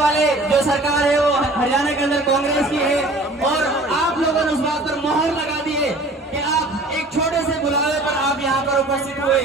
वाले जो सरकार है वो हरियाणा के अंदर कांग्रेस की है और आप लोगों ने उस बात पर मोहर लगा दी है कि आप एक छोटे से बुलावे पर आप यहाँ पर उपस्थित हुए।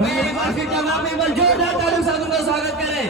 मैं एक बार फिर तमाम मेंबर जोरदार तालियों से उनका स्वागत करें।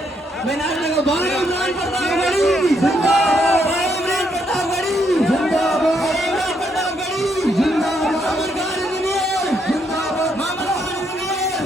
मैं नाचने को भाई इमरान प्रतापगढ़ी जिंदाबाद, भाई इमरान प्रतापगढ़ी जिंदाबाद, भाई इमरान प्रतापगढ़ी जिंदाबाद, मामन खान इंजीनियर जिंदाबाद, मामन खान इंजीनियर।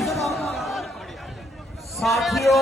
साथियों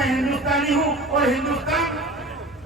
हिंदुस्तानी हूँ और हिंदुस्तान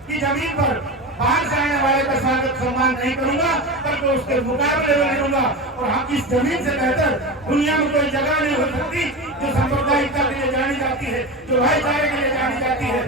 की जमीन पर बाहर से आने वाले का स्वागत सम्मान नहीं करूंगा, बल्कि उसके मुकाबले में लड़ूंगा। और हम इस जमीन से बेहतर दुनिया में कोई जगह नहीं हो सकती जो सांप्रदायिकता के लिए जानी जाती है, जो भाईचारे के लिए जानी जाती है,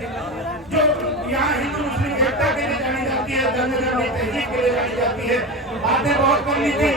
जो यहाँ हिंदू मुस्लिम एकता के लिए जानी जाती है, धर्म तहजीब के लिए जानी जाती है। बातें बहुत करनी थी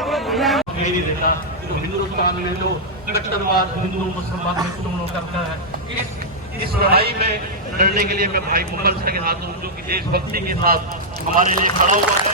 नहीं देता तो हिंदुस्तान में जो कट्टरवाद हिंदू मुसलमान में तुम लोग करता है, इस लड़ाई में लड़ने के लिए मैं भाई मुगल शाह के साथ हूँ, जो कि देशभक्ति के साथ हमारे लिए खड़ा हुआ है।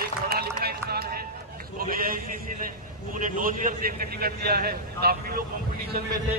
एक पढ़ा लिखा इंसान है जिसको AICC ने पूरे 2 ईयर से टिकट दिया है। काफी लोग कंपटीशन में थे,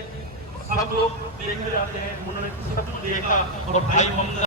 सब लोग देखने जाते हैं, उन्होंने सब कुछ देखा और भाई ममता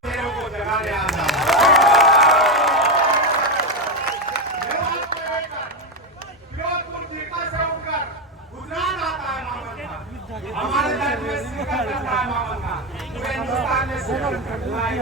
हमारे देश में शिरकत करता है मामन का, पूरे हिंदुस्तान में शिरकत करता है।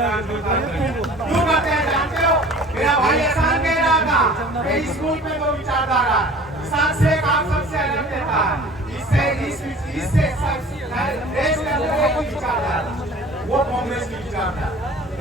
क्यों करते हैं जानते हो? मेरा भाई एहसान कह रहा था कि स्कूल में तो विचारधारा किसान से काम सबसे अलग देता है, इससे देश के अंदर एक विचारधारा, वो कांग्रेस की विचारधारा।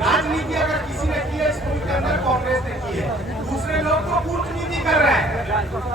राजनीति अगर किसी ने की है स्कूल के अंदर, कांग्रेस ने की है। दूसरे लोग तो कूटनीति कर रहे हैं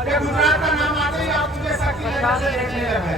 कि गुजरात का नाम आते ही आप मुझे शक्ति लेकर से देखने लगे।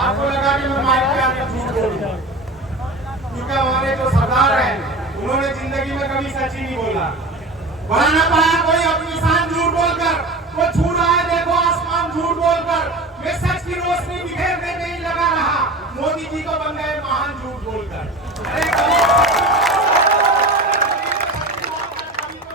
आपको लगा कि मैं माइक पे आके झूठ बोलूं, क्योंकि हमारे जो सरदार हैं उन्होंने जिंदगी में कभी सच ही नहीं बोला। बना ना पाया कोई अपनी शान झूठ बोलकर, वो छू रहा है देखो आसमान झूठ बोलकर। मैं सच की रोशनी बिखेरने में ही लगा रहा, मोदी जी को बन गए महान झूठ बोलकर। अरे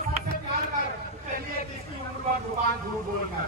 सबसे प्यार कर चलिए किसकी उम्र पर दुकान झूठ बोलकर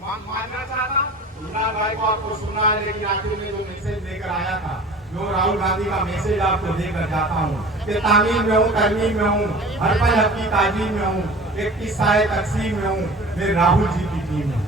मानना चाहता। इमरान भाई को आपको सुनना है, लेकिन आखिर में जो मैसेज लेकर आया था, जो राहुल गांधी का मैसेज आपको देकर जाता हूँ कि तामीर में हूँ, तरमीम में हूँ, हर पल हकी ताजीम में हूँ, एक किस्सा तकसीम में हूँ, मैं राहुल जी की टीम में,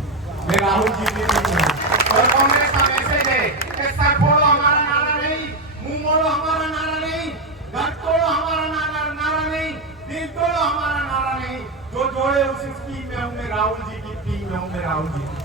मैं राहुल जी की टीम में। और कांग्रेस का मैसेज है कि सर फोड़ो हमारा नारा नहीं, मुंह मोड़ो हमारा नारा नहीं, घर तोड़ो हमारा नारा नहीं, दिल तोड़ो हमारा नारा नहीं, जो जोड़े उस टीम में हूँ, मैं राहुल जी की टीम में हूँ, मैं राहुल जी की टीम में।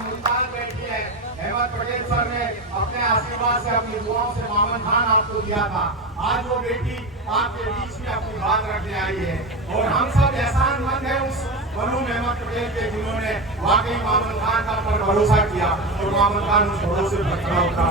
मुमताज बैठी है, अहमद पटेल सर ने अपने आशीर्वाद से अपनी दुआओं से मामन खान आपको दिया था। आज वो बेटी आपके बीच में अपनी बात रखने आई है और हम सब एहसानमंद हैं उस मरहूम अहमद पटेल के, जिन्होंने वाकई मामन खान का पर भरोसा किया और मामन खान उस भरोसे पर खड़ा उतरा।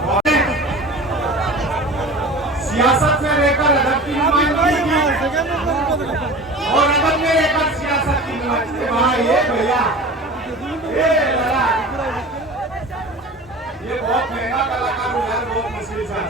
सियासत में रहकर अदब की नुमाइंदगी की और अदब में रहकर सियासत की नुमाइंदगी। भाई ये भैया ये बहुत महंगा कलाकार हो यार, बहुत मुश्किल से।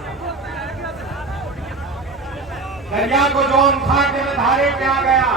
दरिया को जौन था के मैं धारे पे आ गया,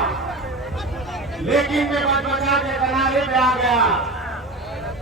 लेकिन मैं बच बचा के किनारे पे आ गया,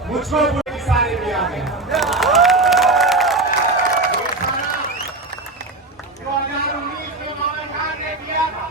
मुझको पूरे किसारे पे आ गया। 2019 में मामन खान ने दिया था,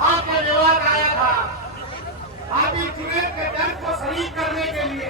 आपने विवाद आया था, अभी जुनैद के दर्द को सही करने के लिए,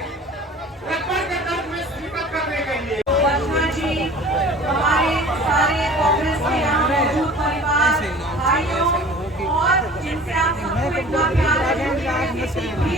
रब्बर के दर्द में शिरकत करने के लिए। वर्षा जी, हमारे सारे कांग्रेस के यहाँ मौजूद परिवार भाइयों और जिनसे आप सबको इतना प्यार भी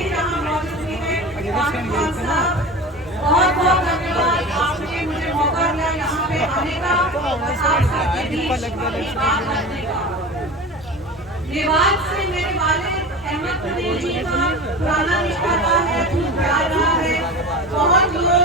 यहाँ मौजूद है, बहुत बहुत धन्यवाद। आपने मुझे मौका दिया यहाँ पे आने का और आप सबके बीच बात करने का। देवास से मेरे वालिद अहमद पटेल जी का पुराना रिश्ता रहा है, खूब प्यार रहा है। बहुत लोग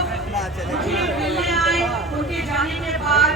मुझे मिलने आए उनके जाने के बाद,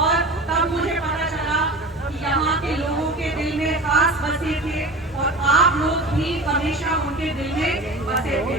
और तब मुझे पता चला कि यहाँ के लोगों के दिल में खास बसे थे, और आप लोग भी हमेशा उनके दिल में बसे थे।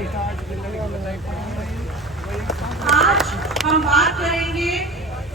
आज हम बात करेंगे,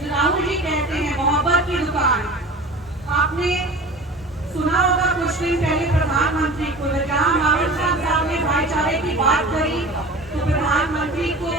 राहुल जी कहते हैं मोहब्बत की दुकान। आपने सुना होगा कुछ दिन पहले प्रधानमंत्री को जहाँ इमरान खान साहब ने भाईचारे की बात करी, तो प्रधानमंत्री को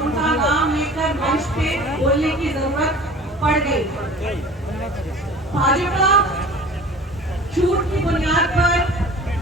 उनका नाम लेकर मंच पे बोलने की जरूरत पड़ गई। भाजपा झूठ की बुनियाद पर,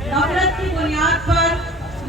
नफरत की बुनियाद पर,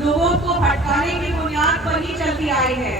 लोगों को भटकाने की बुनियाद पर ही चलती आई है।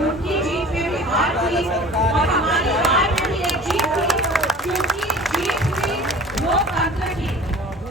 उनकी जीत में भी हार थी और हमारी हार में भी एक जीत थी, क्योंकि जीत थी लोकतंत्र की।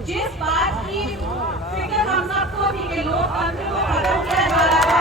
जिस बात की फिक्र हम सबको थी कि लोकतंत्र को खत्म किया जा रहा है,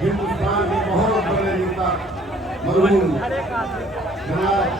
हिंदुस्तान के बहुत बड़े नेता मरहूम जनाब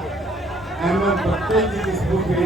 अहमद पटेल जी की स्मृति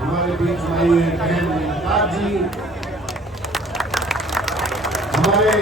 हमारे बीच में आई है। बहन मुमताज जी हमारे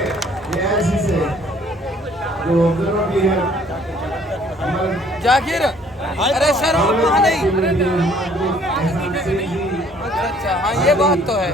AIC से जो ऑब्जर्वर भी है, हमारे जाकिर, अरे सर वहाँ नहीं। अच्छा हाँ ये बात तो है।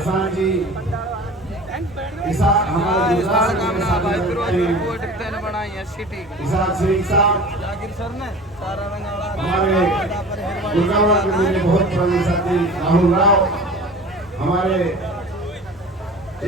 जाकिर सर ने सारा हमारे गुड़गांव के मेरे बहुत पुराने साथी राहुल राव, हमारे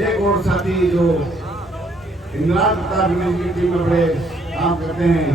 एक और साथी जो इंदिरा प्रताप की टीम में बड़े काम करते हैं,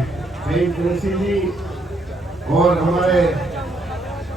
शहीद कुरैशी जी, और हमारे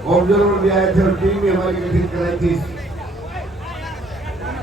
ऑब्जर्वर भी आए थे और टीम भी हमारी गठित कराई थी।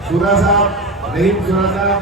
सुरा साहब, रहीम सुरा साहब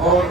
और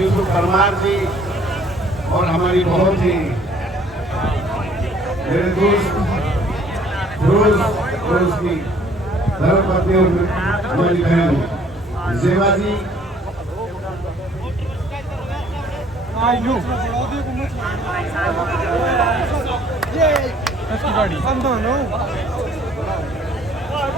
यूसुफ परमार जी, और हमारी बहुत ही मेरे दोस्त फिरोज की धर्मपत्नी और हमारी बहन जेवा जी,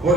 और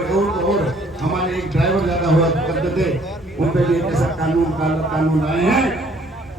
हमारे एक ड्राइवर ज्यादा हुआ करते थे, उन पे भी एक ऐसा कानून लाए हैं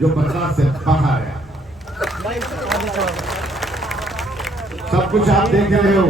जो 50 से बाहर है। सब कुछ आप देख रहे हो।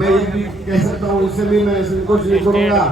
मैं ये भी कह सकता हूँ, उससे भी मैं कुछ नहीं करूंगा।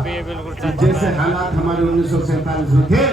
जैसे हालात हमारे 1947 में थे,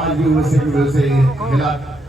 आज भी वैसे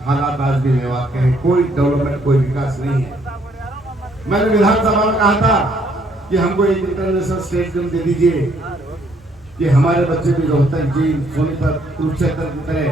हालात आज भी मेवात के हैं। कोई डेवलपमेंट, कोई विकास नहीं है। मैंने विधानसभा में कहा था कि हमको एक इंटरनेशनल स्टेडियम दे दीजिए कि हमारे बच्चे भी रोहतक जी, सोनीपत, कुरुक्षेत्र की तरह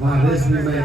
वहाँ रेसलिंग में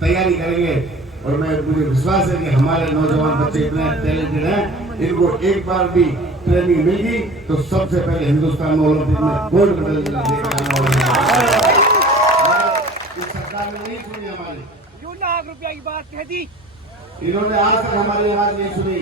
तैयारी करेंगे। और मुझे विश्वास है कि हमारे नौजवान बच्चे इतने टैलेंटेड हैं, इनको एक बार भी ट्रेनिंग मिलेगी तो सबसे पहले हिंदुस्तान में ओलंपिक में गोल्ड मेडल सरकार ने नहीं सुनी हमारी, ₹1,00,000 की बात कह दी। इन्होंने आज तक हमारी आवाज नहीं सुनी।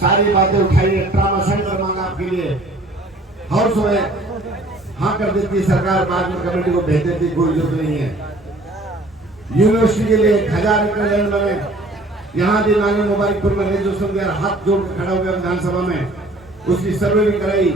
सारी बातें उठाई है, ट्रामा सेंटर मांगा आपके लिए, हाउस में हाँ कर देती सरकार, बाद में कमेटी को भेज देती, कोई जरूरत नहीं है। यूनिवर्सिटी के लिए 1000 एकड़ लैंड बने, यहाँ भी नानी मुबारकपुर में रेजुलेशन दिया, हाथ जोड़ कर खड़ा हो गया विधानसभा में, उसकी सर्वे भी कराई,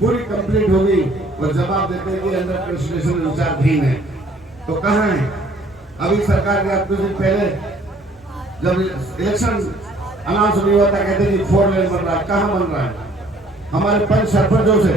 पूरी कंप्लीट हो गई और जवाब देते हैं कि अंडर कंसिडरेशन विचाराधीन है। तो कहाँ है अभी सरकार ने? कुछ दिन पहले जब इलेक्शन अनाउंस नहीं हुआ था, कहते कि 4 लेन बन रहा है। कहाँ बन रहा है? हमारे पंच सरपंचों से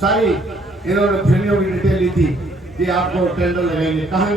सारी इन्होंने फिल्मियों की डिटेल ली थी कि आपको टेंडर लगाएंगे। कहाँ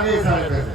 गए सारे पैसे?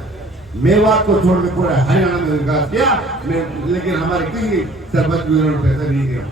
मेवात को छोड़ के पूरा हरियाणा में विकास किया, लेकिन हमारे किसी सरपंच को इन्होंने पैसा नहीं दिया।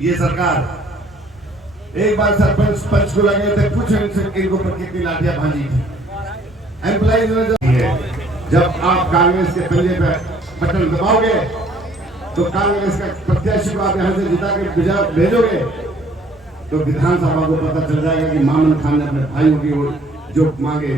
ये सरकार एक बार सरपंच पंच को लगे थे, पूछे इनके ऊपर कितनी लाठियां भांजी थी। एम्प्लॉइज है, जब आप कांग्रेस के पंजे पे बटन दबाओगे तो कांग्रेस का प्रत्याशी को आप यहाँ से जिता के भेजोगे तो विधानसभा को पता चल जाएगा कि मामन खान ने अपने भाइयों की जो मांगे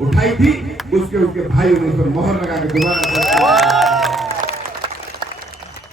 उठाई थी, उसके भाइयों ने उस पर मोहर लगा के दोबारा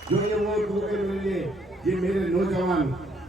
जो ये वोट मिले, ये मेरे नौजवान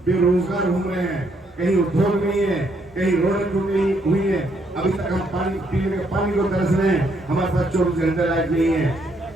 बेरोजगार घूम रहे हैं, कहीं उद्योग नहीं है, कहीं रोडें टूटी हुई है, अभी तक हम पानी पीने के पानी को तरस रहे हैं, हमारे पास 24 घंटे लाइट नहीं है,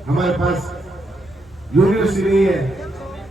हमारे पास यूनिवर्सिटी नहीं है,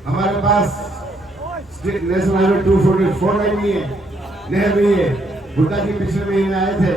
हमारे पास नेशनल हाईवे 244 लाइन नहीं है, नहर नहीं है। हुड्डा जी पिछले महीने आए थे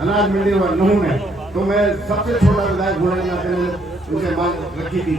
अनाज मंडी और नहू में, तो मैं सबसे छोटा विधायक होने के नाते मैंने उनसे मांग रखी थी,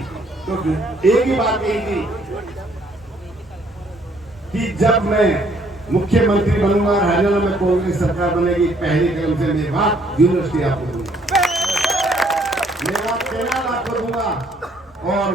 तो एक ही बात कही थी कि जब मैं मुख्यमंत्री बनूंगा और हरियाणा में कांग्रेस सरकार बनेगी, पहले कदम से मेवात यूनिवर्सिटी आपको दूंगा, मेवात 13 लाख को दूंगा और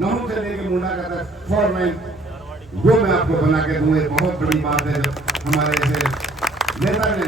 नहू से लेकर मुंडा का तक 4 लाइन वो मैं आपको बना के दूंगा। बहुत बड़ी बात है जब हमारे ऐसे नेता ने,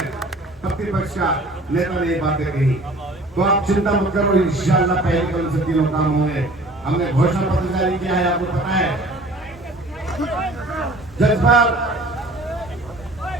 प्रतिपक्ष का नेता ने ये बातें कही, तो आप चिंता मत करो, इंशाअल्लाह पहले कदम से तीनों काम होंगे। हमने घोषणा पत्र जारी किया है, आपको पता है।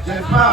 जजपा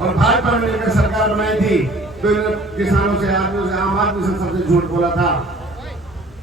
और भाजपा ने मिलकर सरकार बनाई थी, तो इन्होंने किसानों से, आदमियों से, आम आदमी से सबसे झूठ बोला था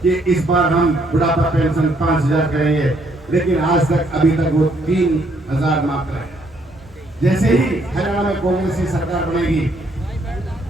कि इस बार हम बुढ़ापा पेंशन 5000 करेंगे, लेकिन आज तक अभी तक वो 3000 मात्र है। जैसे ही हरियाणा में कांग्रेस की सरकार बनेगी,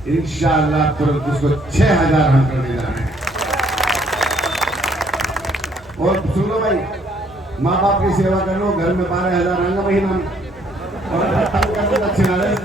इंशाअल्लाह तुरंत उसको 6000 हम करने जा रहे हैं। और सुनो भाई, माँ बाप की सेवा कर लो, घर में 12000 आएगा महीना, और अच्छे ना रहे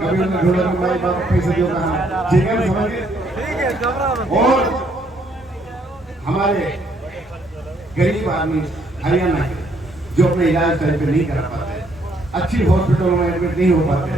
कभी उन्हें ढूंढा माई बाप पैसे दो कहा, ठीक है, समझ गए। और हमारे गरीब आदमी हरियाणा के जो अपने इलाज टाइम पे नहीं करा पाते, अच्छी हॉस्पिटलों में एडमिट नहीं हो पाते,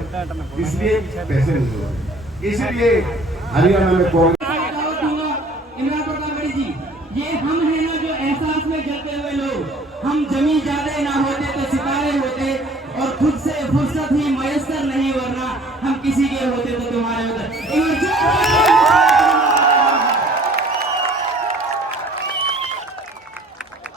इसलिए पैसे नहीं होते, इसलिए हरियाणा में ये हम है ना जो एहसास में जलते हुए लोग, हम जमीन ज्यादा ना होते तो सितारे होते, और खुद से फुर्सत ही मयसर नहीं, वरना हम किसी के होते तो तुम्हारे होते।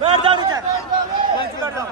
बैठ जाओ नीचे, बैठ जाओ,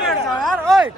बैठ जाओ यार, ओए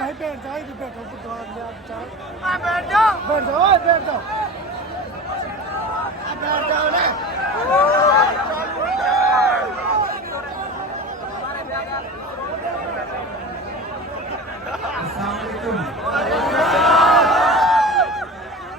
भाई बैठ जाओ, इधर बैठो, बैठ जाओ, बैठ जाओ, बैठ जाओ, बैठ जाओ, बैठ जाओ ना।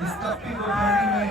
इस तख्ती दोपहरी में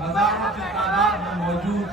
हजारों की तादाद में मौजूद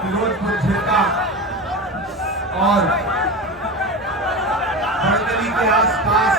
फिरोजपुर झेटा और बड़गली के आसपास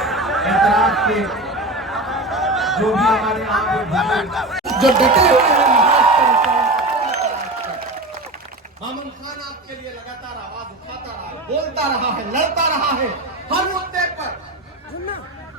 एतराज के जो भी हमारे यहाँ पे जो डटे हुए हैं, मामून खान आपके लिए लगातार आवाज उठाता रहा है, बोलता रहा है, लड़ता रहा है हर मुद्दे पर।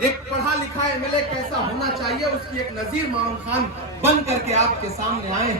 एक पढ़ा लिखा एमएलए कैसा होना चाहिए, उसकी एक नजीर मामून खान बन करके आपके सामने आए।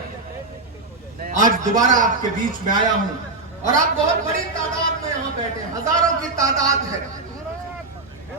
आज दोबारा आपके बीच में आया हूं और आप बहुत बड़ी तादाद में यहाँ बैठे, हजारों की तादाद है।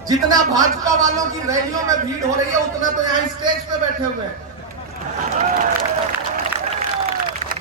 जितना भाजपा वालों की रैलियों में भीड़ हो रही है, उतना तो यहाँ स्टेज पे बैठे हुए हैं।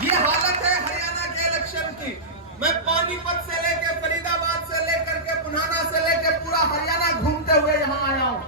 ये हालत है हरियाणा के इलेक्शन की। मैं पानीपत से लेकर फरीदाबाद से लेकर के पुनाना से लेकर पूरा हरियाणा घूमते हुए यहाँ आया हूँ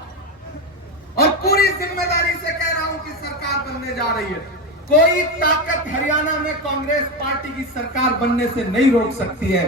और पूरी जिम्मेदारी से कह रहा हूँ कि सरकार बनने जा रही है। कोई ताकत हरियाणा में कांग्रेस पार्टी की सरकार बनने से नहीं रोक सकती है।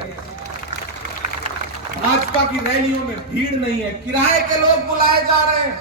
भाजपा की रैलियों में भीड़ नहीं है, किराए के लोग बुलाए जा रहे हैं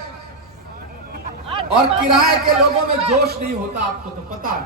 और किराए के लोगों में जोश नहीं होता, आपको तो पता है,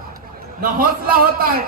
न हौसला होता है।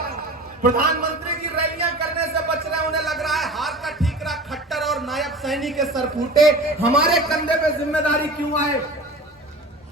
प्रधानमंत्री की रैलियां करने से बच रहे हैं, उन्हें लग रहा है हार का ठीकरा खट्टर और नायब सैनी के सर फूटे, हमारे कंधे पे जिम्मेदारी क्यों आए।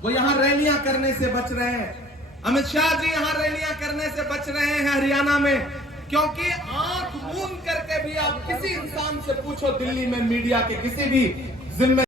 वो यहाँ रैलियां करने से बच रहे हैं। अमित शाह जी यहाँ रैलियां करने से बच रहे हैं हरियाणा में, क्योंकि आंख मूंद करके भी आप किसी इंसान से पूछो दिल्ली में मीडिया के किसी भी जिम्मे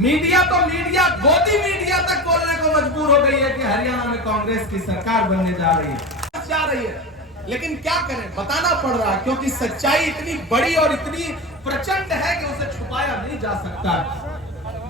मीडिया तो मीडिया गोदी मीडिया तक बोलने को मजबूर हो गई है कि हरियाणा में कांग्रेस की सरकार बनने जा रही है। लेकिन क्या करें, बताना पड़ रहा है, क्योंकि सच्चाई इतनी बड़ी और इतनी प्रचंड है कि उसे छुपाया नहीं जा सकता।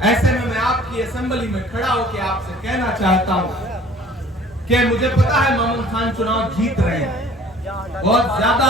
ऐसे में मैं आपकी असेंबली में खड़ा होकर आपसे कहना चाहता हूं कि मुझे पता है मामून खान चुनाव जीत रहे हैं, बहुत ज्यादा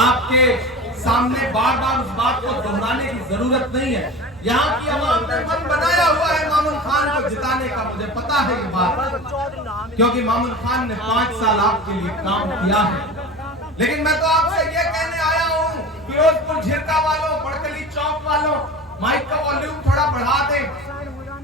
आपके सामने बार बार उस बात को दोहराने की जरूरत नहीं है। यहाँ की आवाम ने मन बनाया हुआ है मामून खान को जिताने का, मुझे पता है ये बात, क्योंकि मामून खान ने 5 साल आपके लिए काम किया है। लेकिन मैं तो आपसे ये कहने आया हूँ, फिरोजपुर झिरका वालों, बड़कली चौक वालों, माइक का वॉल्यूम थोड़ा बढ़ा दें,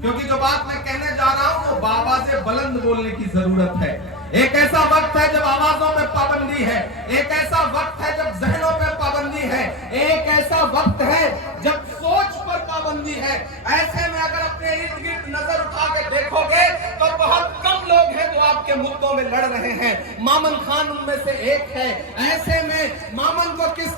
क्योंकि जो बात मैं कहने जा रहा हूँ वो बाबा से बुलंद बोलने की जरूरत है। एक ऐसा वक्त है जब आवाजों पे पाबंदी है, एक ऐसा वक्त है जब जहनों पे पाबंदी है, एक ऐसा वक्त है जब सोच पर पाबंदी है। ऐसे में अगर अपने इर्द गिर्द नजर उठा के देखोगे तो बहुत कम लोग हैं जो आपके मुद्दों में लड़ रहे हैं। मामून खान उनमें से एक है। ऐसे में मामून को किस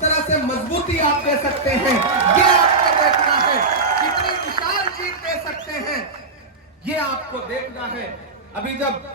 तरह से मजबूती आप दे सकते हैं, ये आपको देखना है। कितनी विशाल जीत दे सकते हैं, ये आपको देखना है। अभी जब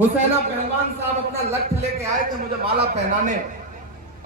हुसैना पहलवान साहब अपना लठ लेके आए थे मुझे माला पहनाने,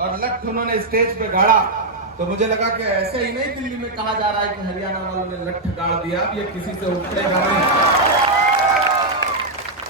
और लठ उन्होंने स्टेज पे गाड़ा, तो मुझे लगा कि ऐसे ही नहीं दिल्ली में कहा जा रहा है कि हरियाणा वालों ने लठ गाड़ दिया, ये किसी से उठेगा नहीं।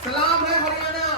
सलाम है हरियाणा,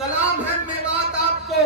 सलाम है मेवात आपको।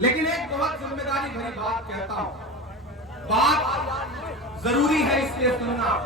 लेकिन एक बहुत जिम्मेदारी भरी बात कहता हूं, बात जरूरी है इसलिए सुनना।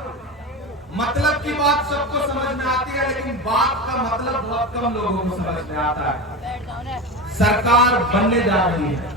मतलब की बात सबको समझ में आती है, लेकिन बात का मतलब बहुत कम लोगों को समझ में आता है। सरकार बनने जा रही है,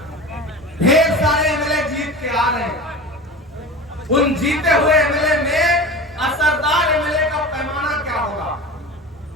ढेर सारे एमएलए जीत के आ रहे हैं। उन जीते हुए एमएलए में असरदार एमएलए का पैमाना क्या होगा,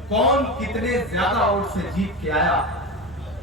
कौन कितने ज्यादा वोट से जीत के आया,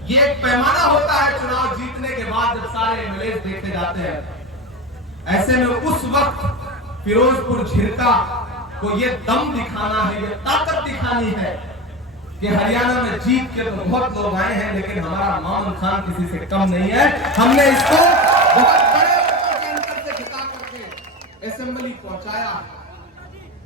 ये एक पैमाना होता है चुनाव जीतने के बाद जब सारे एमएलए देखे जाते हैं। ऐसे में उस वक्त फिरोजपुर झिरका को ये दम दिखाना है, ये ताकत दिखानी है कि हरियाणा में जीत के तो बहुत लोग आए हैं, लेकिन हमारा मामून खान किसी से कम नहीं है। हमने इसको बहुत बड़े अंतर से जिता करके असेंबली पहुंचाया।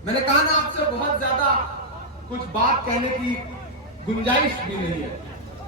मैंने कहा ना आपसे बहुत ज्यादा कुछ बात कहने की गुंजाइश भी नहीं है।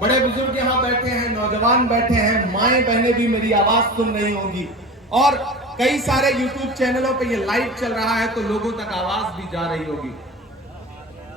बड़े बुजुर्ग यहाँ बैठे हैं, नौजवान बैठे हैं, माएं बहनें भी मेरी आवाज सुन रही होंगी, और कई सारे YouTube चैनलों पे ये लाइव चल रहा है तो लोगों तक आवाज भी जा रही होगी।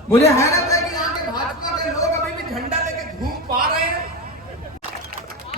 मुझे हैरत है कि यहाँ के भाजपा के लोग अभी भी झंडा लेके घूम पा रहे हैं।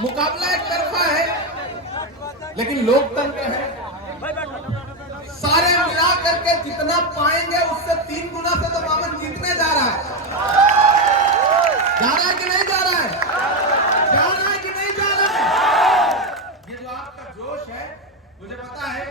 मुकाबला एक तरफा है, लेकिन लोकतंत्र है। सारे मिला करके जितना पाएंगे उससे 3 गुना से तो मामून जीतने जा रहा है। जा रहा है कि नहीं जा रहा है? जा रहा है कि नहीं जा रहा है? ये जो आपका जोश है, मुझे पता है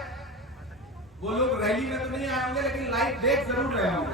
वो लोग रैली में तो नहीं आए होंगे, लेकिन लाइव देख जरूर रहे होंगे।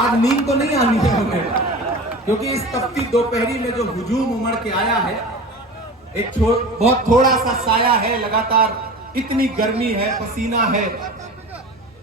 आज नींद तो नहीं आनी है हमें, क्योंकि इस तपती दोपहरी में जो हुजूम उमड़ के आया है, एक बहुत थोड़ा सा साया है, लगातार इतनी गर्मी है, पसीना है,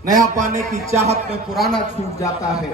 नया पाने की चाहत में पुराना छूट जाता है।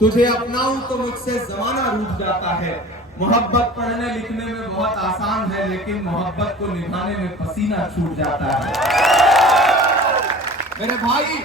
तुझे अपनाऊं तो मुझसे जमाना रूठ जाता है। मोहब्बत पढ़ने लिखने में बहुत आसान है, लेकिन मोहब्बत को निभाने में पसीना छूट जाता है। मेरे भाई,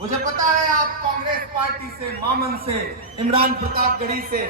मुझे पता है आप कांग्रेस पार्टी से, मामन से, इमरान प्रतापगढ़ी से,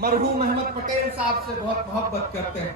मरहूम अहमद पटेल साहब से बहुत मोहब्बत करते हैं।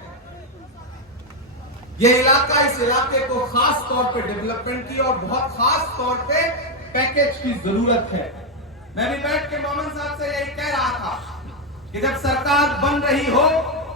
यह इलाका, इस इलाके को खास तौर पे डेवलपमेंट की और बहुत खास तौर पे पैकेज की जरूरत है। मैं भी बैठ के मामन साहब से यही कह रहा था कि जब सरकार बन रही हो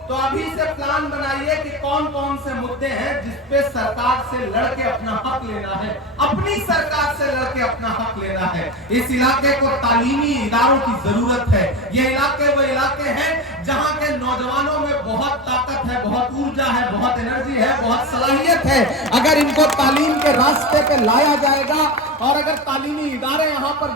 तो अभी से प्लान बनाइए कि कौन कौन से मुद्दे हैं जिसपे सरकार से लड़के अपना हक लेना है, अपनी सरकार से लड़के अपना हक लेना है। इस इलाके को तालीमी इदारों की जरूरत है। ये इलाके वो इलाके हैं जहां के नौजवानों में बहुत ताकत है, बहुत ऊर्जा है, बहुत एनर्जी है, बहुत सलाहियत है। अगर इनको तालीम के रास्ते पे लाया जाएगा और अगर तालीमी इदारे यहाँ पर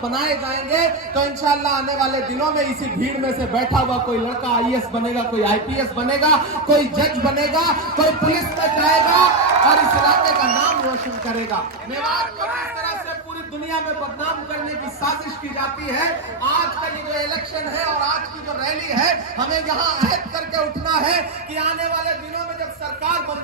बनाए जाएंगे तो इंशाअल्लाह आने वाले दिनों में इसी भीड़ में से बैठा हुआ कोई लड़का आईएएस बनेगा, कोई आईपीएस बनेगा, कोई जज बनेगा, कोई पुलिस में जाएगा और इस इलाके का नाम रोशन करेगा। मेवात को किस तरह से पूरी दुनिया दुनिया में बदनाम करने की साजिश की जाती है। आज का ये जो इलेक्शन है और आज की जो रैली है, हमें यहाँ अहद करके उठना है कि आने वाले दिनों में जब सरकार बन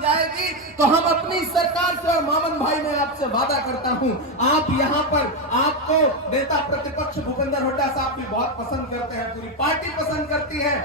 जाएगी तो हम अपनी सरकार से, और मामन भाई मैं आपसे वादा करता हूँ, आप यहाँ पर, आपको नेता प्रतिपक्ष भूपेंद्र हुड्डा साहब भी बहुत पसंद करते हैं, पूरी पार्टी पसंद करती है।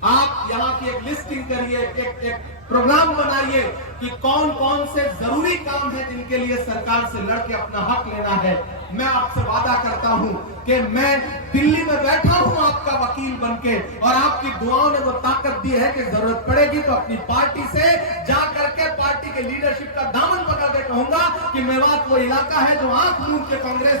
आप यहाँ की एक लिस्टिंग करिए, एक प्रोग्राम बनाइए कि कौन कौन से जरूरी काम है जिनके लिए सरकार से लड़के अपना हक लेना है। मैं आपसे वादा करता हूं कि मैं दिल्ली में बैठा हूं आपका वकील बनके, और आपकी दुआओं ने वो ताकत दी है कि जरूरत पड़ेगी तो अपनी पार्टी से जा करके पार्टी के लीडरशिप का दामन पकड़ के कहूंगा कि मेवात वो इलाका है जो आंख मूंद के कांग्रेस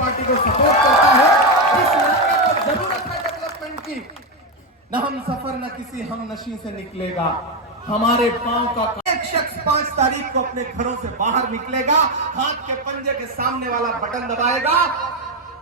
पार्टी को सपोर्ट करता है। इस इलाके को जरूरत है डेवलपमेंट की। न हम सफर न किसी हम नशी से निकलेगा, हमारे पांव का एक शख्स 5 तारीख को अपने घरों से बाहर निकलेगा, हाथ के पंजे के सामने वाला बटन दबाएगा,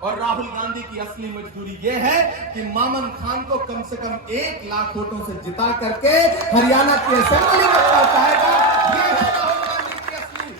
और राहुल गांधी की असली मजदूरी यह है कि मामन खान को कम से कम 1 लाख वोटों से जिता करके हरियाणा की असेंबली में पहुंचाएगा। यह है राहुल गांधी की असली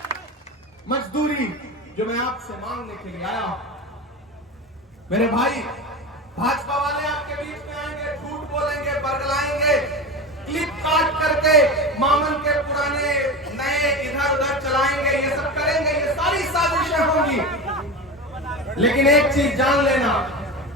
मजदूरी, जो मैं आपसे मांगने के लिए आया हूं। मेरे भाई, भाजपा वाले आपके बीच में आएंगे, झूठ बोलेंगे, बरगलाएंगे, क्लिप काट करके मामन के पुराने नए इधर उधर चलाएंगे, ये सब करेंगे, ये सारी साजिशें होंगी। लेकिन एक चीज जान लेना,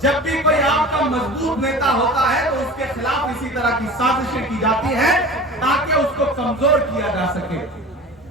जब भी कोई आपका मजबूत नेता होता है तो उसके खिलाफ इसी तरह की साजिशें की जाती है ताकि उसको कमजोर किया जा सके।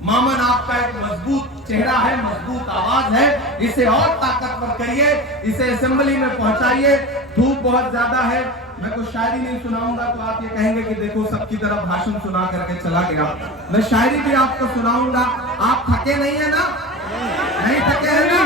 मामन आपका एक मजबूत चेहरा है, मजबूत आवाज है, इसे और ताकतवर करिए, इसे असेंबली में पहुंचाइए। धूप बहुत ज्यादा है, मैं कोई शायरी नहीं सुनाऊंगा तो आप ये कहेंगे कि देखो सबकी तरफ भाषण सुना करके चला गया। मैं शायरी भी आपको सुनाऊंगा। आप थके नहीं है ना? नहीं थके हैं ना?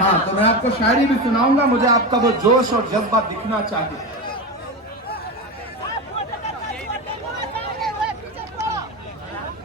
हाँ, तो मैं आपको शायरी भी सुनाऊंगा, मुझे आपका वो जोश और जज्बा दिखना चाहिए।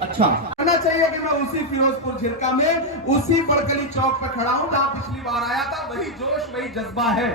अच्छा, कहना चाहिए कि मैं उसी फिरोजपुर झिरका में, उसी बड़कली चौक पे खड़ा हूं जहां पिछली बार आया था। वही जोश, वही जज्बा है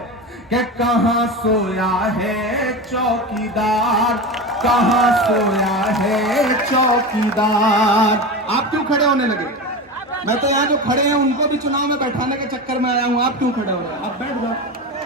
कि कहां सोया है चौकीदार, कहां सोया है चौकीदार। आप क्यों खड़े होने लगे? मैं तो यहाँ जो खड़े हैं उनको भी चुनाव में बैठाने के चक्कर में आया हूँ। आप क्यों खड़े हो रहे हैं? आप बैठ जाओ।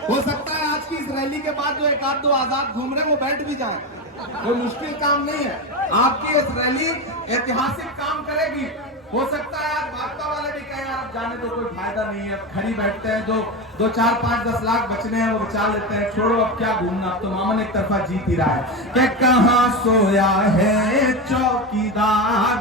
हो सकता है आज की इस रैली के बाद जो 1-2 आजाद घूम रहे हैं वो बैठ भी जाए, कोई मुश्किल काम नहीं है। आपकी इस रैली ऐतिहासिक काम करेगी। हो सकता है आज भाजपा वाले भी कहें आप जाने तो कोई फायदा नहीं है, अब खड़ी बैठते हैं, जो 2, 4, 5, 10 लाख बचने हैं वो बचा लेते हैं, छोड़ो अब क्या घूमना, अब तो मामन एक तरफा जीत ही रहा है। कि कहां सोया है चौकीदार,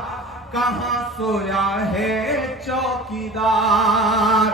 कहां सोया है चौकीदार,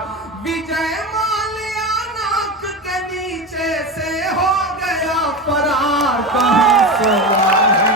विजय माल्या नाक के नीचे से हो गया फरार। कहां सोया है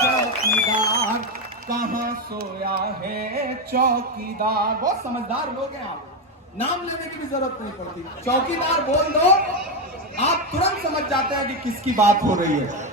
चौकीदार, कहां सोया है चौकीदार। बहुत समझदार लोग हैं आप, नाम लेने की भी जरूरत नहीं पड़ती, चौकीदार बोल दो आप तुरंत समझ जाते हैं कि किसकी बात हो रही है।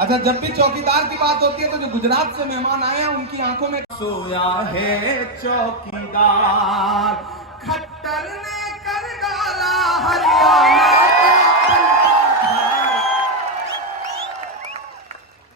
अच्छा, जब भी चौकीदार की बात होती है तो जो गुजरात से मेहमान आए हैं उनकी आंखों में सोया है चौकीदार, खट्टर ने कर डाला हरियाणा का।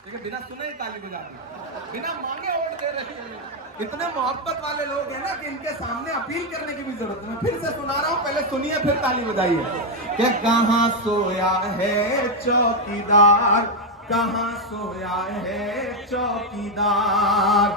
देखिए, बिना सुने ही ताली बजा दी, बिना मांगे वोट दे रहे हैं। इतने मोहब्बत वाले लोग हैं ना कि इनके सामने अपील करने की भी जरूरत नहीं। मैं फिर से सुना रहा हूं, पहले सुनिए फिर ताली बजाइए। कि कहां सोया है चौकीदार, कहां सोया है चौकीदार,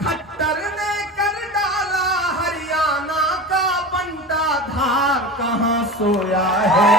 खट्टर ने कर डाला हरियाणा का बंटा धार। कहां सोया है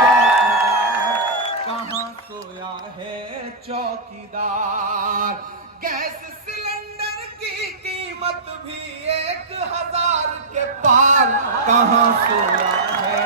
चौकीदार, कहां सोया है चौकीदार, गैस सिलेंडर की कीमत भी 1000 के पार। कहां सोया है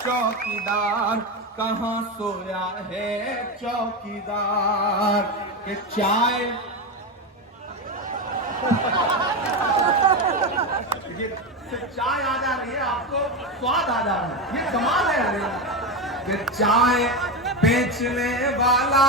चौकीदार, कहां सोया है चौकीदार। के चाय चाय आ जा रही है, आपको स्वाद आ जा रहा है, ये कमाल है। कि चाय बेचने वाला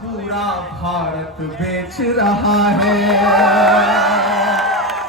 पूरा भारत बेच रहा है।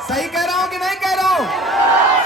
सही कह रहा हूं कि नहीं कह रहा हूं?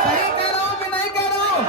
सही कह रहा हूं कि नहीं कह रहा हूं?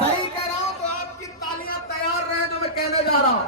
सही कह रहा हूं तो आपकी तालियां तैयार रहे जो मैं कहने जा रहा हूं।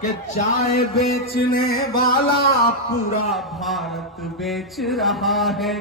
कि चाय बेचने वाला पूरा भारत बेच रहा है,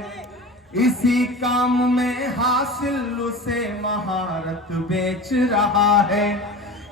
इसी काम में हासिल उसे महारत बेच रहा है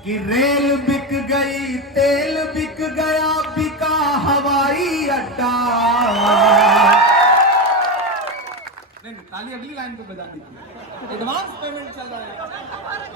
कि रेल बिक गई, तेल बिक गया, बिका हवाई अड्डा। नहीं, ताली अगली लाइन पे बजा दीजिए, एडवांस पेमेंट चल रहा है।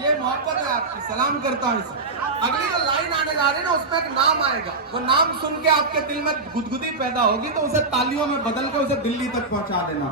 ये मोहब्बत है आपकी, सलाम करता हूँ इसे। अगली जो लाइन आने जा रही है ना, उसमें एक नाम आएगा, वो नाम सुन के आपके दिल में गुदगुदी पैदा होगी, तो उसे तालियों में बदल के उसे दिल्ली तक पहुंचा देना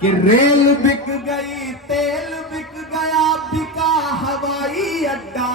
कि रेल बिक गई, तेल बिक गया, बिका हवाई अड्डा।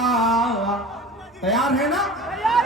तैयार है ना?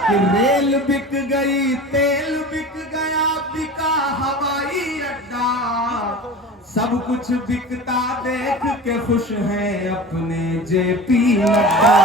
कि रेल बिक गई, तेल बिक गया, बिका हवाई अड्डा। सब कुछ बिकता देख के खुश है अपने जेपी नड्डा।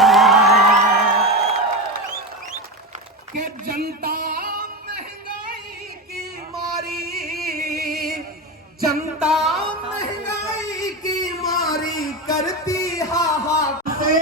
कि जनता महंगाई की मारी, जनता महंगाई की मारी करती हा से।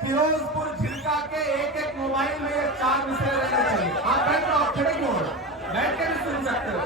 फिरोजपुर झिलका के एक मोबाइल में 4 विषय रहने चाहिए। आप बैठ रहे हो, आप खड़े क्यों हो? बैठ के भी सुन सकते हो।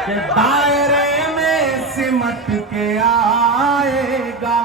कि दायरे में सिमट के आएगा,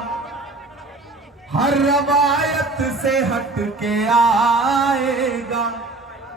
हर रवायत से हट के आएगा।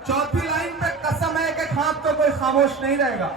चौथी लाइन पे कसम है कि खाप तो कोई खामोश नहीं रहेगा।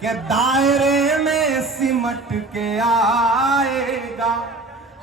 कि दायरे में सिमट के आएगा,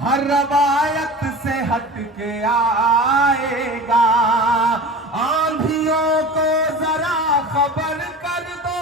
हर रवायत से हट के आएगा। आंधियों को जरा खबर कर दो,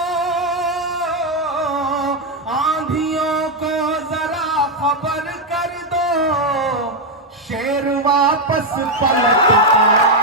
आंधियों को जरा खबर कर दो, शेर वापस पलट के आएगा,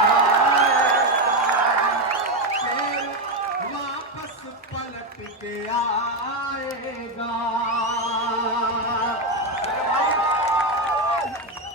शेर वापस पलट के आएगा।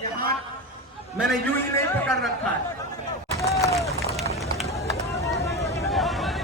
ये हाथ मैंने यूं ही नहीं पकड़ रखा है।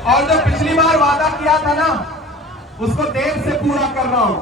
और जो पिछली बार वादा किया था ना, उसको देर से पूरा कर रहा हूं,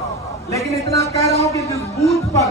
लेकिन इतना कह रहा हूं कि जिस बूथ पर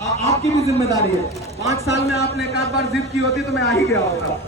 आपकी भी जिम्मेदारी है। 5 साल में आपने एक आध बार जिद की होती तो मैं आ ही गया होगा।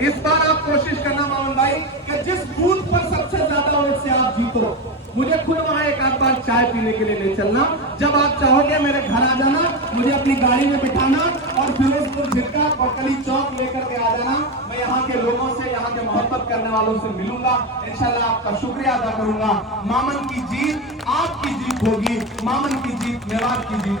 इस बार आप कोशिश करना मामन भाई कि जिस बूथ पर सबसे ज्यादा वोट से आप जीतो, मुझे खुद वहां एक आध बार चाय पीने के लिए ले चलना। जब आप चाहोगे मेरे घर आ जाना, मुझे अपनी गाड़ी में बिठाना और फिरोजपुर झिलका और कली चौक लेकर के आ जाना। मैं यहाँ के लोगों से, यहाँ के मोहब्बत करने वालों से मिलूंगा, इंशाल्लाह आपका शुक्रिया अदा करूंगा। मामन की जीत आपकी जीत होगी, मामन की जीत मेवाड़ की जीत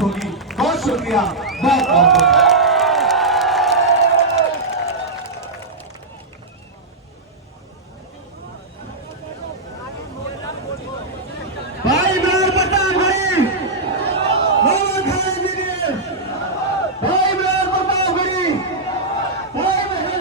होगी। बहुत शुक्रिया, बहुत बहुत। भाई मेरे बता भाई वो खाए दीजिए, भाई मेरे बता भाई भाई मेरे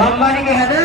अंबानी के है ना।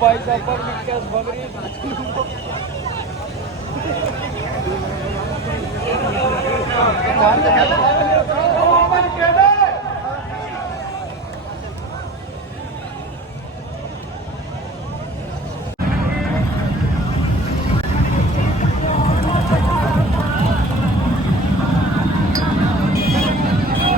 भाई साहब पर विकास भगरी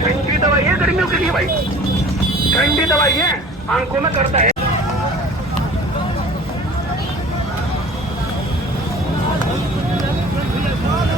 ठंडी दवाई है गर्मियों के लिए भाई, ठंडी दवाई है, आंखों में करता है।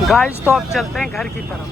गाइस तो अब चलते हैं घर की तरफ।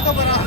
तो बना